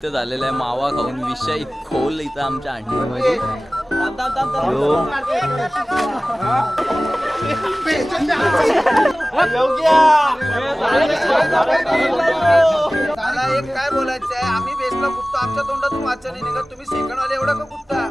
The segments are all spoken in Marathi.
इथं झालेला आहे मावा खाऊन विषय खोल इथं आमच्या अंडीमध्ये। काय बोलायचं आहे, आम्ही बेसला कुठतो, आमच्या तोंडातून वाचा नाही निघत, तुम्ही सेकंड वाले एवढा का कुठता।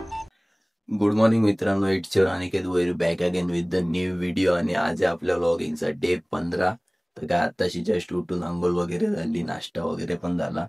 गुड मॉर्निंग मित्रांनो, it's your Aniket Vairu back again with the new video. आणि आज आहे आपल्या व्लॉगिंगचा डे 15। तर काय आताशी जस्ट उठून आंघोळ वगैरे झाली, नाश्ता वगैरे पण झाला।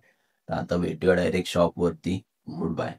तर आता भेटूया डायरेक्ट शॉप वरती। Good bye.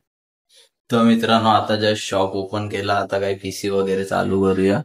तर मित्रांनो आता जस्ट शॉप ओपन केला, आता काय पीसी वगैरे चालू करूया।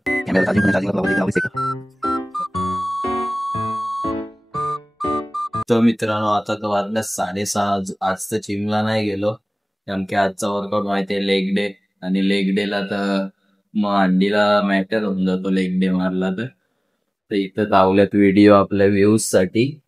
तर मित्रांनो आता तर वाजल्या 6:30। आज तर जिमला नाही गेलो, कारण की आजचा वर्कआउट माहितीये लेग डे, आणि लेग डे ला तर मग हंडीला मॅटर होऊन जातो लेग डे मारला तर इथं लावल्यात व्हिडिओ आपल्या व्ह्यूज साठी,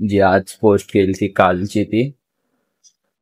जी आज पोस्ट केली ती कालची ती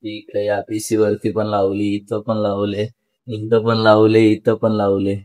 इकडे या पीसी वरती पण लावली, इथं पण लावले, इथं पण लावले, इथं पण लावले।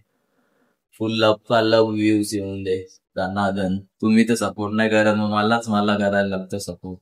फुल लव व्ह्यूज येऊन दे धनाधन। तुम्ही तर सपोर्ट नाही करत, मग मला करायला लागतं सपोर्ट।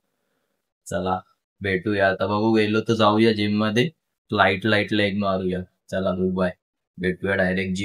चला भेटूया, आता बघू गेलो तर जाऊया जिम मध्ये, लाईट लेग मारूया। चला गुड बाय, भेटूया डायरेक्ट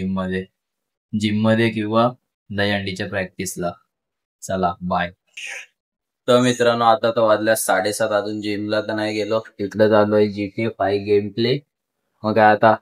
जिम मध्ये किंवा दहीहंडीच्या प्रॅक्टिसला। चला बाय। तर मित्रांनो आता तर वाजल्या 7:30, अजून जिमला तर नाही गेलो। इकडे चालू GTA 5 गेम प्ले। मग काय आता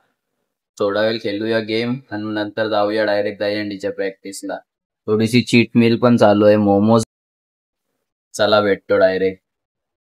थोडा वेळ खेळूया गेम आणि नंतर जाऊया डायरेक्ट दहीहंडीच्या प्रॅक्टिसला। थोडीशी चीट मील पण चालू आहे, मोमोज। चला भेटतो डायरेक्ट।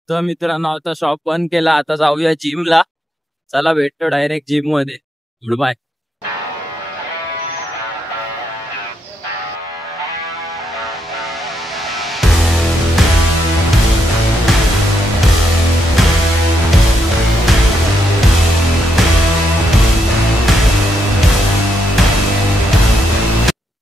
तर मित्रांनो आता शॉप बंद केला, आता जाऊया जिमला। चला भेटतो डायरेक्ट जिम मध्ये। Good bye.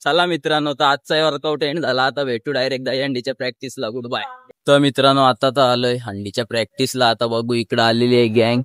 चला मित्रांनो तर आजचा वर्कआउट एंड झाला, आता भेटू डायरेक्ट दहीहंडीच्या प्रॅक्टिसला। Good bye. तर मित्रांनो आता तर आलोय हंडीच्या प्रॅक्टिसला, आता बघू इकडे आलेली आहे गँग।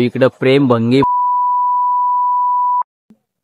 इकडे प्रेम भंगी,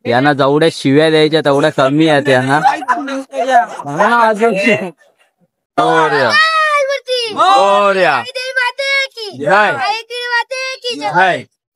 यांना जेवढ्या शिव्या द्यायच्या तेवढ्या कमी आहेत यांना।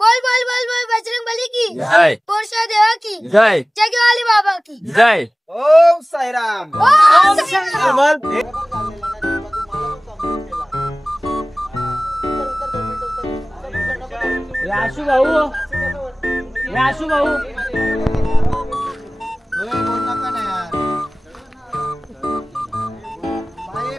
बोल बोल बोल बोल बजरंग बली की जय, पोरशा देवा की जय, जगवाली बाबा की जय, ओम साईराम, ओम साईराम। आशु भाऊ, आशु भाऊ बोल नका ना यार,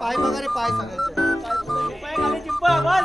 पाय बघा रे, पाय सगळ्यांचे पाय खाली चिप्पा बस।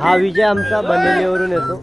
हा विजय आमचा बनेलीवरून येतो।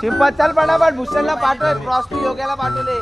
चिंपा चल पटापट, भूषणला पाठव, क्रॉस टू योग्याला पाठवले।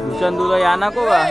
भूषण तुला या नको का?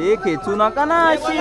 ए खेचू नका ना अशी।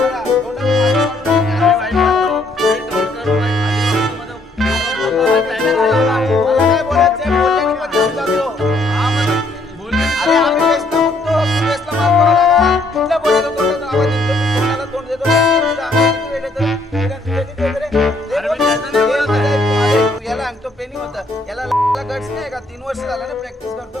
गट्स नाही का 3 वर्ष झालं ना प्रॅक्टिस करतो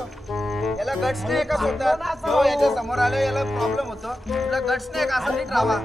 याला गट्स नाही का स्वतः तो याच्या समोर आलो याला प्रॉब्लेम होतो तुला गट्स नाही का असं नीट राहा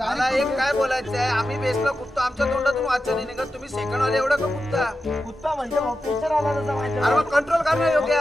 मला एक काय बोलायचं आहे आम्ही बेसला कुठतो आमच्या तोंडातून वाचा नाही निघत तुम्ही सेकंड वाले एवढं का कुत्ता म्हणजे प्रेशर आला अरे मग कंट्रोल करणं योग्य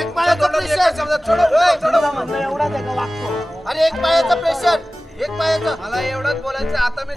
एक पायाचा प्रेशर समजा चढ एवढा त्याचा लागतो अरे एक पायाचा प्रेशर एक पायाचा मला एवढंच बोलायचं आता मी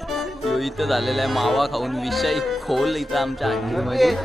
इथं झालेला आहे मावा खाऊन विषय खोल इथं आमच्या अंडीमध्ये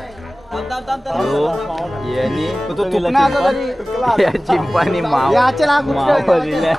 चिंपानी मावा दिल्या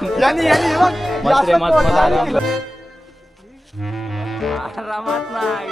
आरामात नाही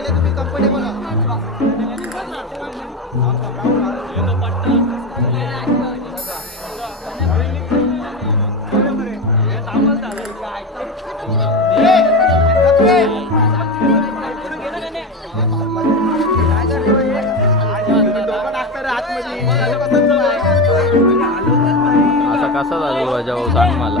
आता कसा झालं माझ्या भाऊ सांग मला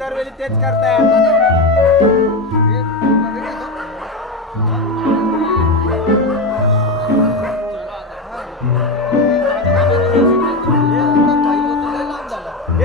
दरवेळी तेच करताय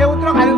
उतरा खाली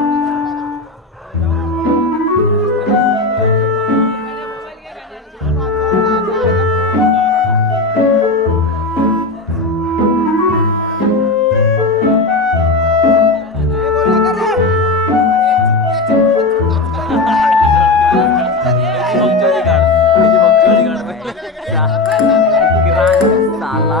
साला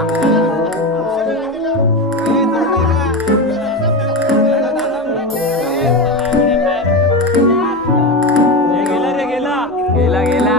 गेला गेला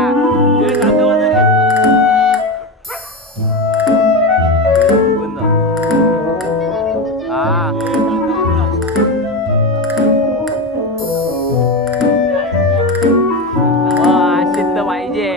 सिद्ध पाहिजे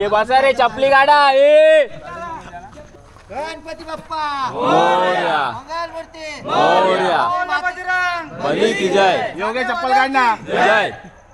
ये बसा रे चपली गाडा गणपती बाप्पा मोरया मंगल मूर्ती मोरया बजरंग बली की जय योगे चप्पल काढना जय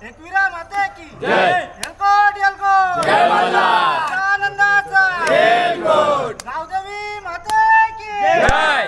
एकविरा माते की जय एलकोट एलकोट जय मल्हार आनंदाचा एलकोट गावदेवी माते की जय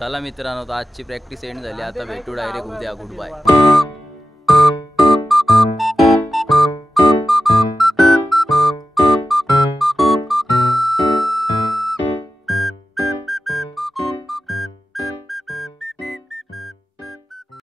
चला मित्रांनो, आजची प्रॅक्टिस एंड झाली. आता भेटू डायरेक्ट उद्या. Good bye.